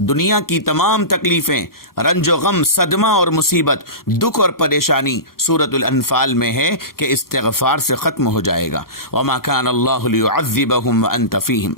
دنیا کی تمام تکلیفیں، رنج و غم، صدمہ اور مصیبت، دکھ اور پریشانی سورۃ الانفال میں ہے کہ استغفار سے ختم ہو جائے گا۔ وما کان اللہ لیعذبہم وانت فیہم،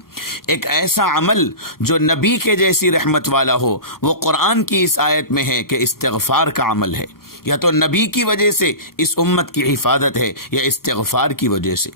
ایک ایسا عمل جو نبی کے جیسی رحمت والا ہو وہ قرآن کی اس آیت میں ہے کہ استغفار کا عمل ہے۔ یا تو نبی کی وجہ سے اس امت کی حفاظت ہے یا استغفار کی وجہ سے۔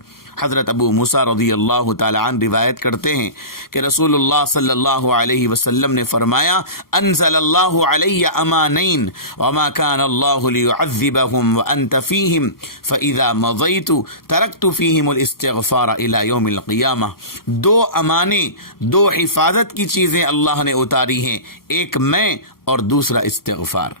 حضرت ابو موسیٰ رضی اللہ تعالی عنہ روایت کرتے ہیں کہ رسول اللہ صلی اللہ علیہ وسلم نے فرمایا، انزل اللہ علی امانین وما کان اللہ لیعذبہم وانت فیہم فاذا مضیت ترکت فیہم الاستغفار الی یوم القیامہ۔ دو امانے، دو حفاظت کی چیزیں اللہ نے اتاری ہیں، ایک میں اور دوسرا استغفار۔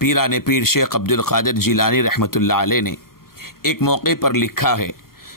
پیران پیر شیخ عبد القادر جیلانی رحمۃ اللہ علیہ نے ایک موقع پر لکھا ہے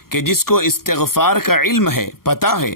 کہ جس کو استغفار کا علم ہے، پتہ ہے،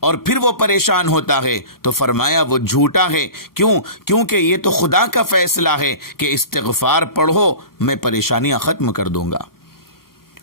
اور پھر وہ پریشان ہوتا ہے تو فرمایا وہ جھوٹا ہے۔ کیونکہ یہ تو خدا کا فیصلہ ہے کہ استغفار پڑھو، میں پریشانیاں ختم کر دوں گا۔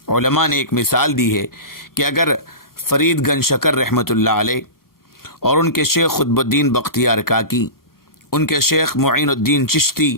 علماء نے ایک مثال دی ہے کہ اگر فرید گنج شکر رحمۃ اللہ علیہ اور ان کے شیخ قطب الدین بختیار کاکی، ان کے شیخ معین الدین چشتی،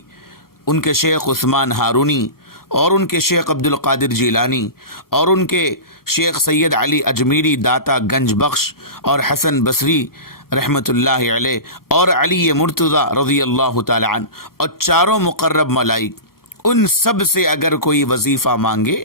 ان کے شیخ عثمان ہارونی اور ان کے شیخ عبد القادر جیلانی اور ان کے شیخ سید علی اجمیری داتا گنج بخش اور حسن بصری رحمۃ اللہ علیہ اور علی مرتضیٰ رضی اللہ تعالی عنہ اور چاروں مقرب ملائک، ان سب سے اگر کوئی وظیفہ مانگے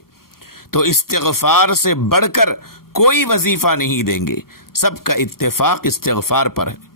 تو استغفار سے بڑھ کر کوئی وظیفہ نہیں دیں گے۔ سب کا اتفاق استغفار پر ہے۔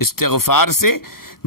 استغفار سے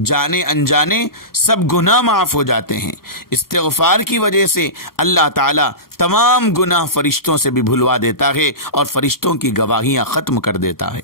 جانے انجانے سب گناہ معاف ہو جاتے ہیں۔ استغفار کی وجہ سے اللہ تعالیٰ تمام گناہ فرشتوں سے بھی بھلوا دیتا ہے اور فرشتوں کی گواہیاں ختم کر دیتا ہے۔